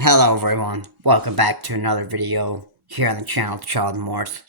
Hello everyone, welcome back to another video here on the channel Child Morse.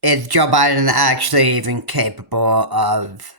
Is Joe Biden actually even capable of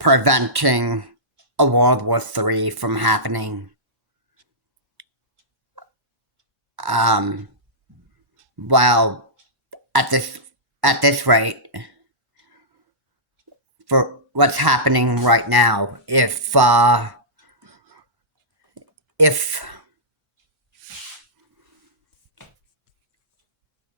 preventing a World War III from happening? Well, at this rate, for what's happening right now, if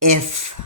if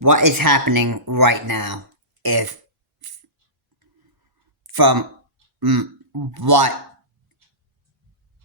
what is happening right now, if from what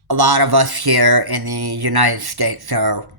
a lot of us here in the United States are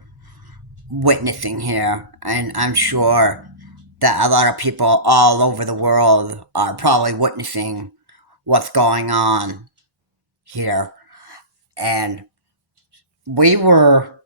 witnessing here, and I'm sure that a lot of people all over the world are probably witnessing what's going on here. And we were,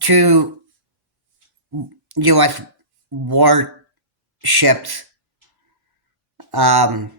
two US warships, I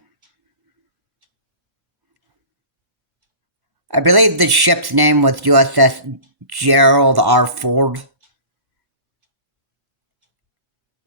believe the ship's name was USS Gerald R. Ford.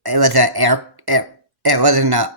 It was it wasn't a,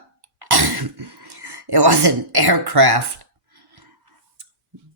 it was an aircraft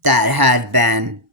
that had been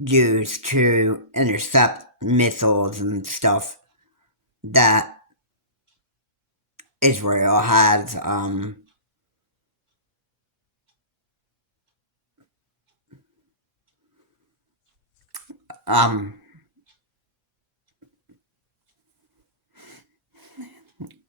used to intercept missiles and stuff that Israel has,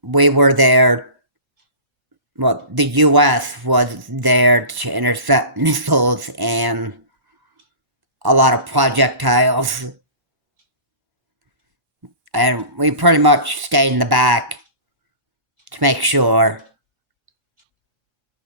we were there, well, the US was there to intercept missiles and a lot of projectiles, and we pretty much stayed in the back to make sure,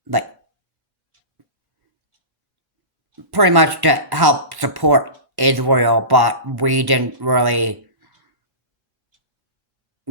like, pretty much to help support Israel, but we didn't really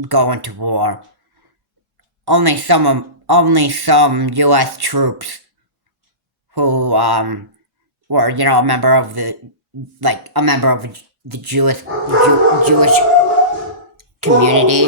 go into war. Only some U.S. troops who were, a member of the Jewish community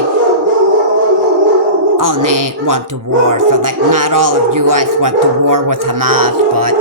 only went to war. So not all of U.S. went to war with Hamas, but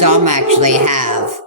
some actually have.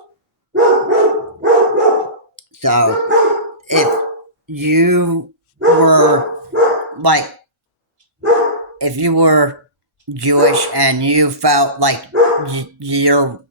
So if you were if you were Jewish and you felt like you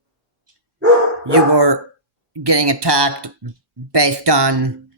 were getting attacked based on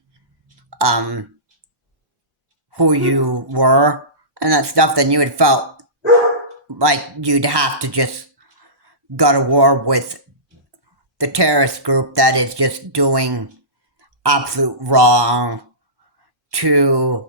who you were and that stuff, then you would felt like you'd have to just go to war with the terrorist group that is just doing absolute wrong to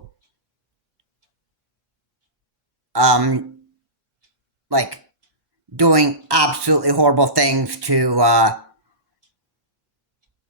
doing absolutely horrible things to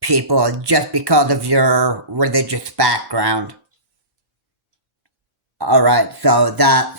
people just because of your religious background. Alright, so that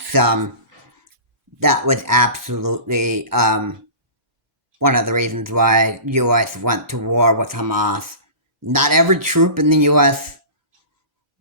was absolutely one of the reasons why US went to war with Hamas. Not every troop in the US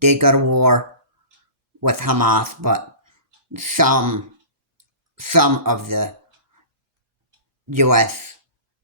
did go to war with Hamas, but some of the US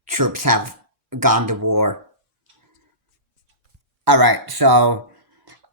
troops have gone to war. Alright, so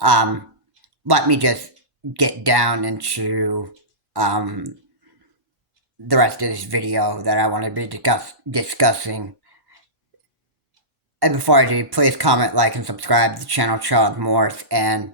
let me just get down into the rest of this video that I want to be discussing. And before I do, please comment, like, and subscribe to the channel Charles Morse. And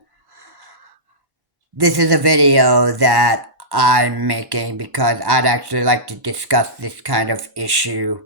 this is a video that I'm making because I'd actually like to discuss this kind of issue.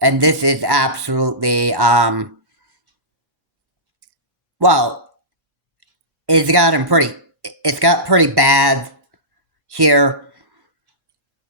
And this is absolutely, well, it's got pretty bad here.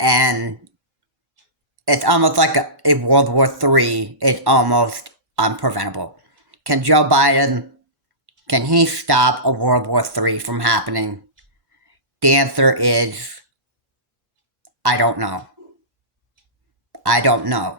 And it's almost like a World War III is almost unpreventable. Can Joe Biden Can he stop a World War III from happening? The answer is, I don't know. I don't know.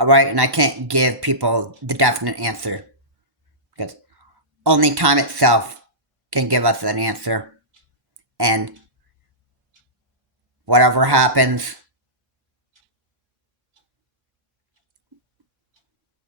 Alright, and I can't give people the definite answer. Because only time itself can give us an answer. And whatever happens,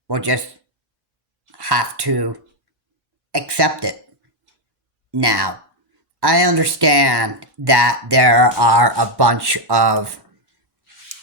we'll just have to accept it. Now, I understand that there are a bunch of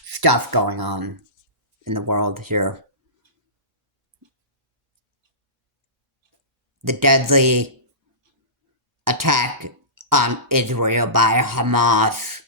stuff going on in the world here. The deadly attack on Israel by Hamas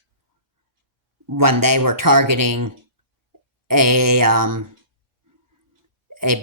when they were targeting a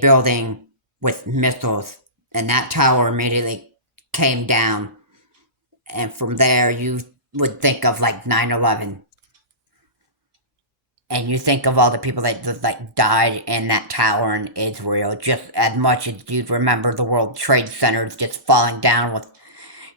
building with missiles, and that tower immediately came down. And from there, you would think of like 9/11, and you think of all the people that just like died in that tower in Israel, just as much as you'd remember the World Trade Centers just falling down with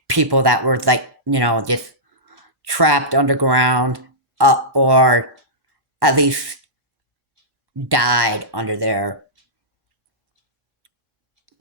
people that were like, just trapped underground, or at least died under there.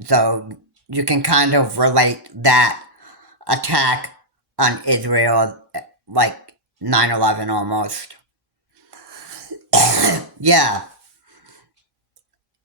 So you can kind of relate that attack on Israel like 9/11 almost. Yeah,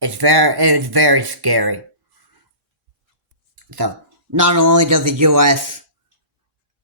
it's very scary. So not only does the U.S.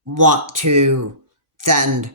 want to send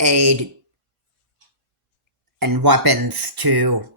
aid and weapons to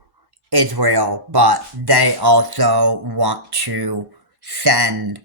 Israel, but they also want to send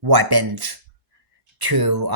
weapons to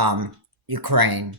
Ukraine.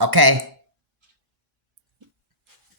Okay?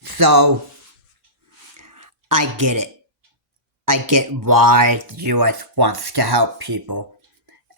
So, I get it. I get why the US wants to help people.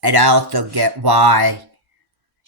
And I also get why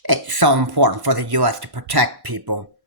it's so important for the US to protect people.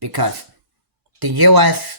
Because the US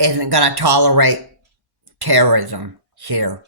isn't going to tolerate terrorism here.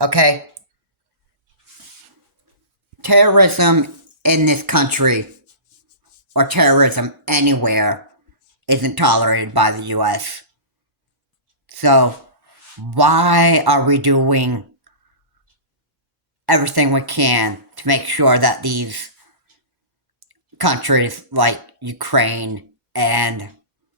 Okay? Terrorism in this country, or terrorism anywhere, isn't tolerated by the US. So, why are we doing everything we can to make sure that these countries like Ukraine and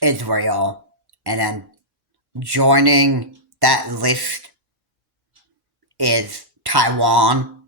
Israel, and then joining that list is Taiwan?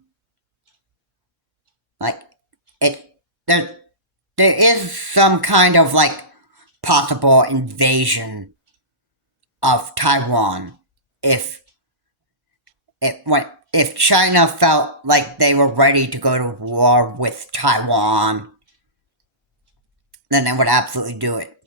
Like, there is some kind of like possible invasion of Taiwan if China felt like they were ready to go to war with Taiwan, then they would absolutely do it.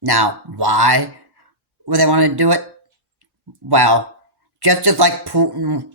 Now, why would they want to do it? Well, just as like Putin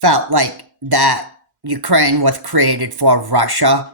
felt like that Ukraine was created for Russia,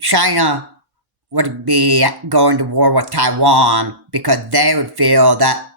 China would be going to war with Taiwan because they would feel that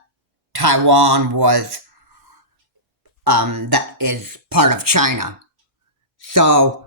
Taiwan was that is part of China. So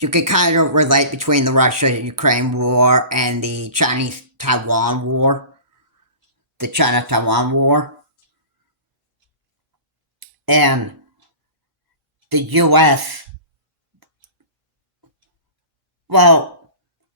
you could kind of relate between the Russia-Ukraine war and the Chinese-Taiwan war, the China-Taiwan war. And the US, well,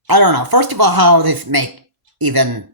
I don't know. First of all, how does this make even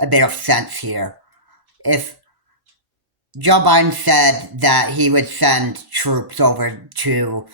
a bit of sense here? If Joe Biden said that he would send troops over to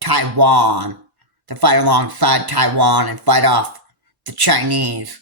Taiwan to fight alongside Taiwan and fight off the Chinese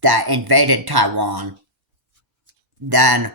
that invaded Taiwan, then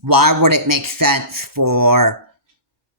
why would it make sense for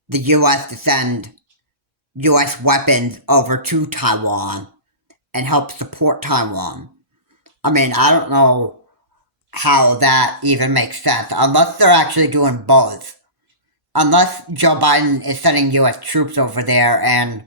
the US to send US weapons over to Taiwan and help support Taiwan? I mean, I don't know how that even makes sense, unless they're actually doing both. Unless Joe Biden is sending US troops over there and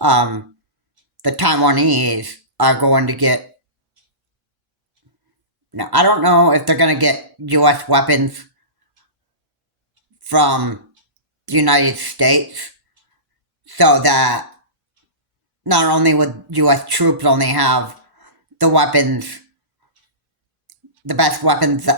the Taiwanese are going to get Now, I don't know if they're going to get U.S. weapons from the United States so that not only would U.S. troops only have the weapons, the best weapons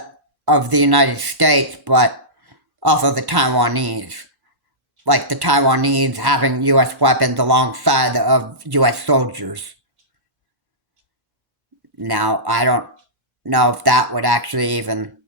of the United States, but also the Taiwanese. Like the Taiwanese having U.S. weapons alongside of U.S. soldiers. Now, I don't know if that would actually even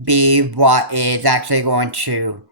be what is actually going to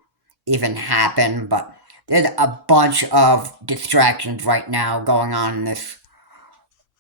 even happen, but there's a bunch of distractions right now going on in this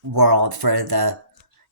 world for the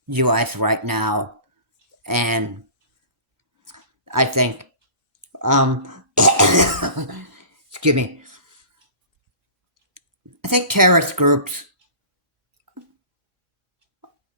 US right now, and I think, excuse me, I think terrorist groups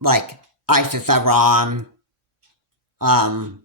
like ISIS, Iran, um,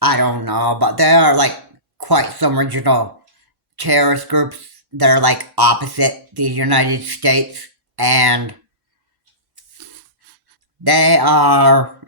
I don't know, but there are like quite some regional terrorist groups that are like opposite the United States, and they are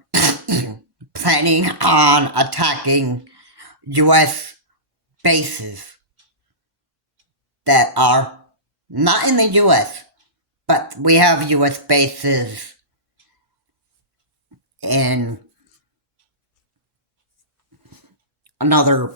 planning on attacking US bases that are not in the US, but we have US bases in another,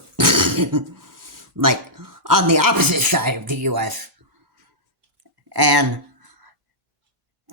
like on the opposite side of the US. And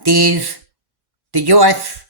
these, the US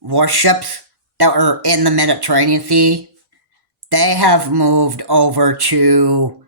warships that were in the Mediterranean Sea, they have moved over to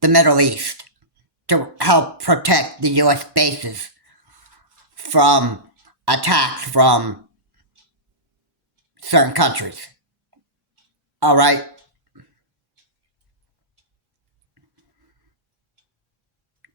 the Middle East to help protect the US bases from attacks from certain countries. All right.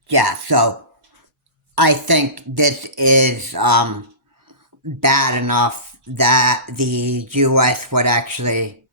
Yeah. So I think this is bad enough that the U.S. would actually,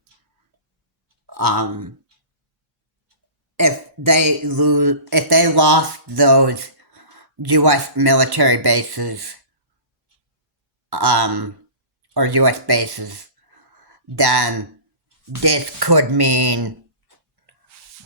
um, if they lost those U.S. military bases, um, or U.S. bases, then this could mean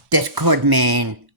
this could mean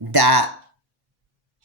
that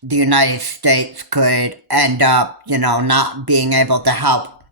the United States could end up, not being able to help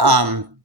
um,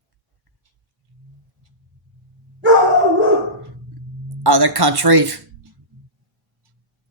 other countries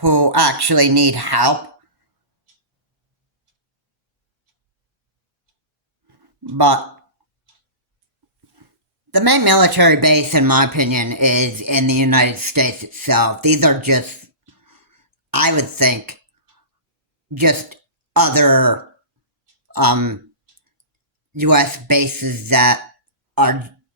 who actually need help. But the main military base, in my opinion, is in the United States itself. These are just, I would think, just other U.S. bases that are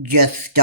just,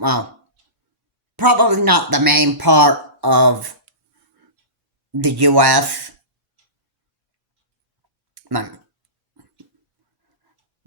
well, probably not the main part of the U.S.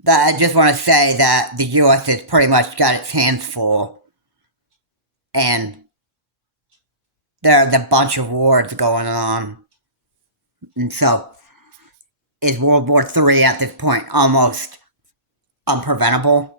That I just want to say that the U.S. has pretty much got its hands full, and there's a bunch of wars going on, and so is World War III at this point almost unpreventable?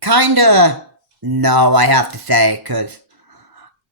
Kinda, no, I have to say, because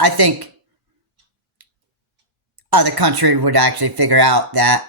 I think other countries would actually figure out that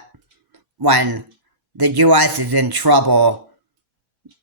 when the U.S. is in trouble,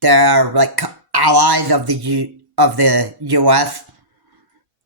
they're like allies of the U.S.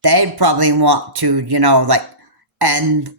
They'd probably want to, like end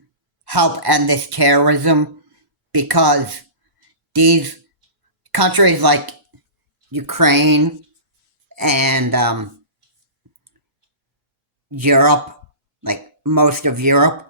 help end this terrorism because these countries like Ukraine and Europe, like most of Europe,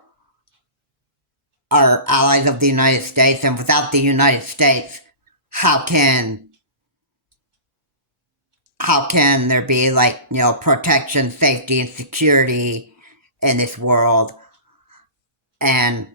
are allies of the United States, and without the United States, how can there be like protection, safety, and security in this world? And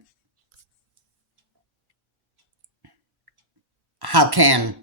how can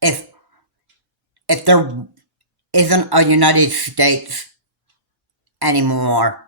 if if there isn't a United States anymore,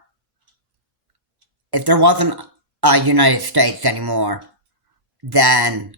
if there wasn't a United States anymore, then,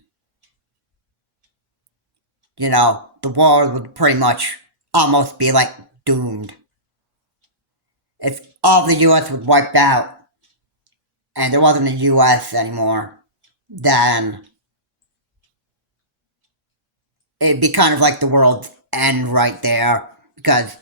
the world would pretty much almost be like doomed. If all the US was wiped out and there wasn't a US anymore, then it'd be kind of like the world's end right there, because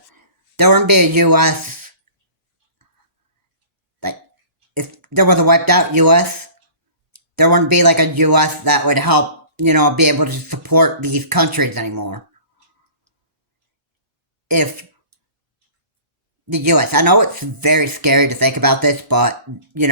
there wouldn't be a US. Like, if there was a wiped out US, there wouldn't be like a US that would help, be able to support these countries anymore. If the US, I know it's very scary to think about this, but, you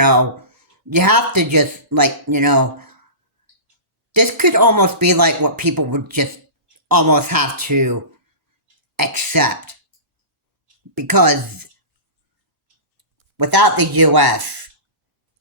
have to just, this could almost be like what people would just almost have to accept. Because without the US,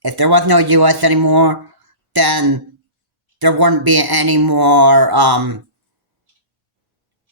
if there was no US anymore, then there wouldn't be any more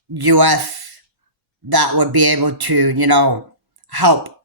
US that would be able to, help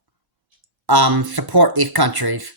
support these countries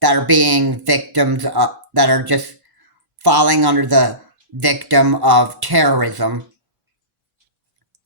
that are being victims of, that are just falling under the victim of terrorism.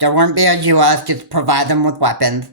There wouldn't be a US to provide them with weapons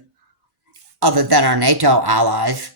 other than our NATO allies,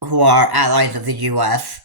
who are allies of the US.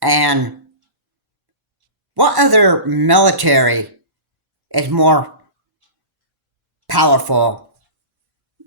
And what other military is more powerful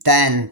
than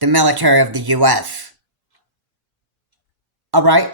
the military of the US? Alright?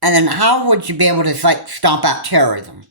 And then how would you be able to, stomp out terrorism?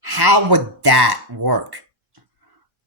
How would that work?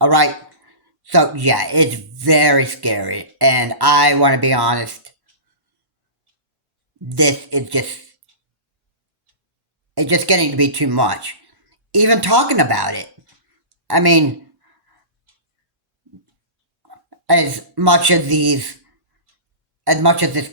Alright? So, yeah, it's very scary. And I want to be honest, this is it's just getting to be too much. Even talking about it. I mean, as much as this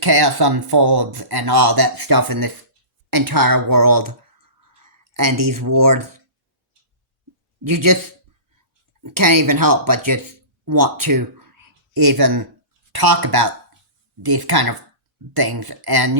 chaos unfolds and all that stuff in this entire world and these wars, you just can't even help but just want to even talk about these kind of things and,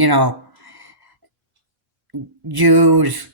use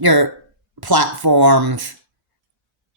your platforms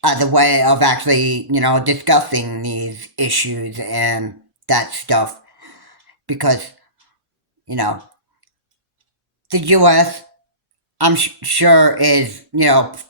as a way of actually, discussing these issues and that stuff. Because, the US, I'm sure, is,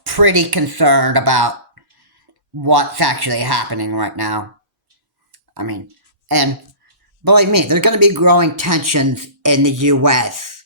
pretty concerned about what's actually happening right now. I mean, and believe me, there's going to be growing tensions in the US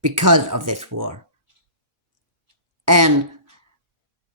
because of this war. And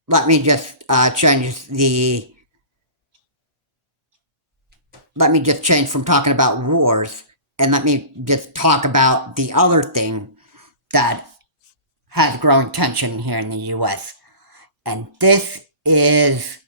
let me just change from talking about wars, and let me just talk about the other thing that has growing tension here in the US. And this is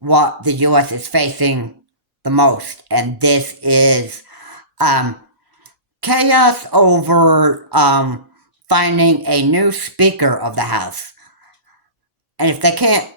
what the US is facing the most. And this is chaos over finding a new Speaker of the House. And if they can't,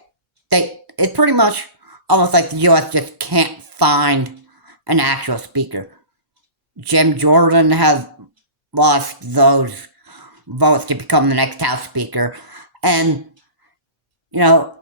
it's pretty much almost like the US just can't find an actual Speaker. Jim Jordan has lost those votes to become the next House Speaker. And, the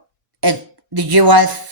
US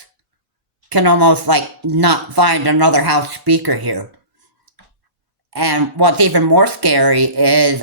can almost not find another House Speaker here. And what's even more scary is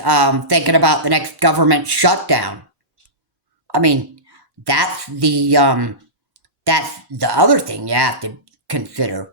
thinking about the next government shutdown. I mean, that's the other thing you have to consider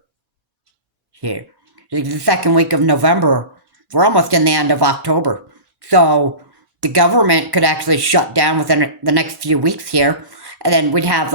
here. The second week of November, we're almost in the end of October. So the government could actually shut down within the next few weeks here, and then we'd have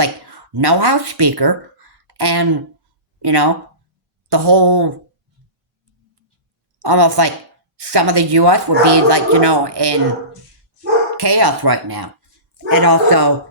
no House Speaker, and the whole, almost some of the US would be in chaos right now. And also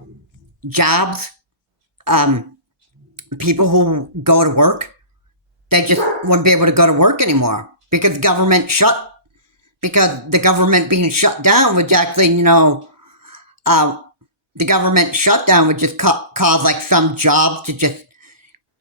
jobs, people who go to work, they just wouldn't be able to go to work anymore because the government being shut down would actually, the government shutdown would just cause like some jobs to just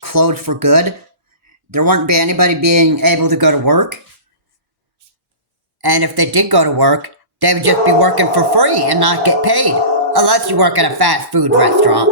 close for good. There wouldn't be anybody being able to go to work. And if they did go to work, they would just be working for free and not get paid. Unless you work at a fast food restaurant.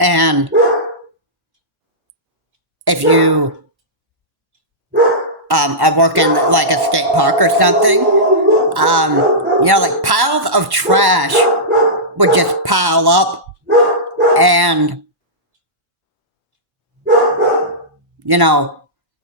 And if you are working like a skate park or something, like piles of trash would just pile up and,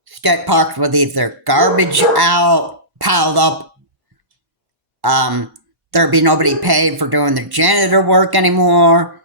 skate parks would leave their garbage out, piled up. There'd be nobody paid for doing their janitor work anymore.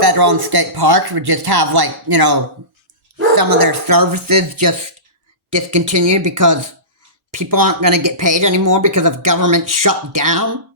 Federal and state parks would just have some of their services just discontinued because people aren't going to get paid anymore because of government shut down.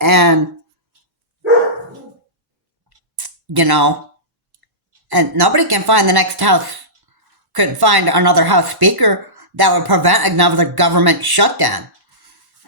And, and nobody can find could find another House Speaker that would prevent another government shutdown.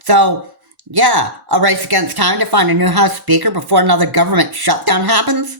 So, yeah, a race against time to find a new House Speaker before another government shutdown happens?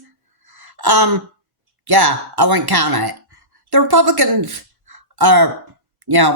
Yeah, I wouldn't count on it. The Republicans are,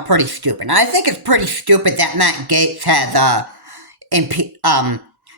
pretty stupid. And I think it's pretty stupid that Matt Gaetz has,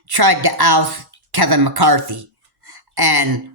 tried to oust Kevin McCarthy. And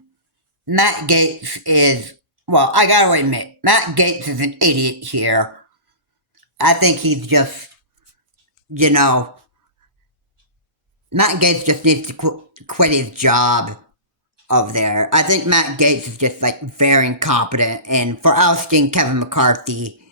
Matt Gaetz is, well, I gotta admit, Matt Gaetz is an idiot here. I think he's just, Matt Gaetz just needs to quit his job over there. I think Matt Gaetz is just very incompetent and for ousting Kevin McCarthy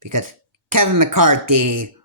because Kevin McCarthy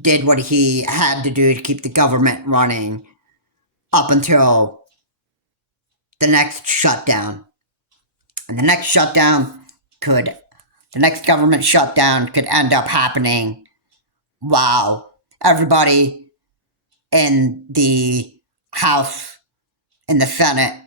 did what he had to do to keep the government running up until the next shutdown. And the next government shutdown could end up happening while everybody in the House and the Senate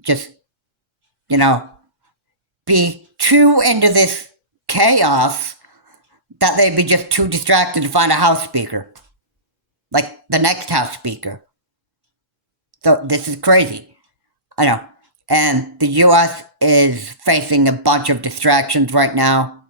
just, be too into this chaos that they'd be just too distracted to find a House Speaker. Like the next House Speaker. So this is crazy. I know. And the US is facing a bunch of distractions right now.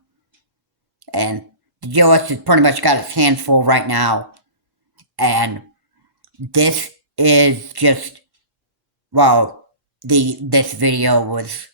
And the US has pretty much got its hands full right now. And this is just, this video was,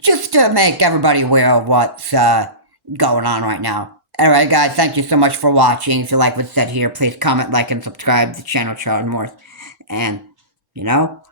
just to make everybody aware of what's going on right now. Alright guys, thank you so much for watching. If you like what's said here, please comment, like, and subscribe to the channel Charlie Morris. And, US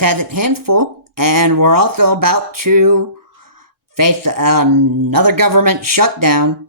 has its hands full, and we're also about to face another government shutdown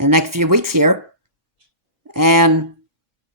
in the next few weeks here. And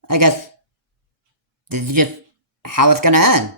I guess this is just how it's gonna end.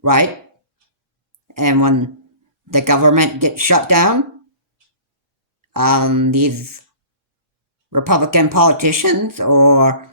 Right? And when the government gets shut down, these Republican politicians or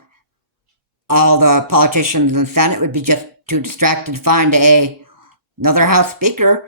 all the politicians in the Senate would be just too distracted to find another House Speaker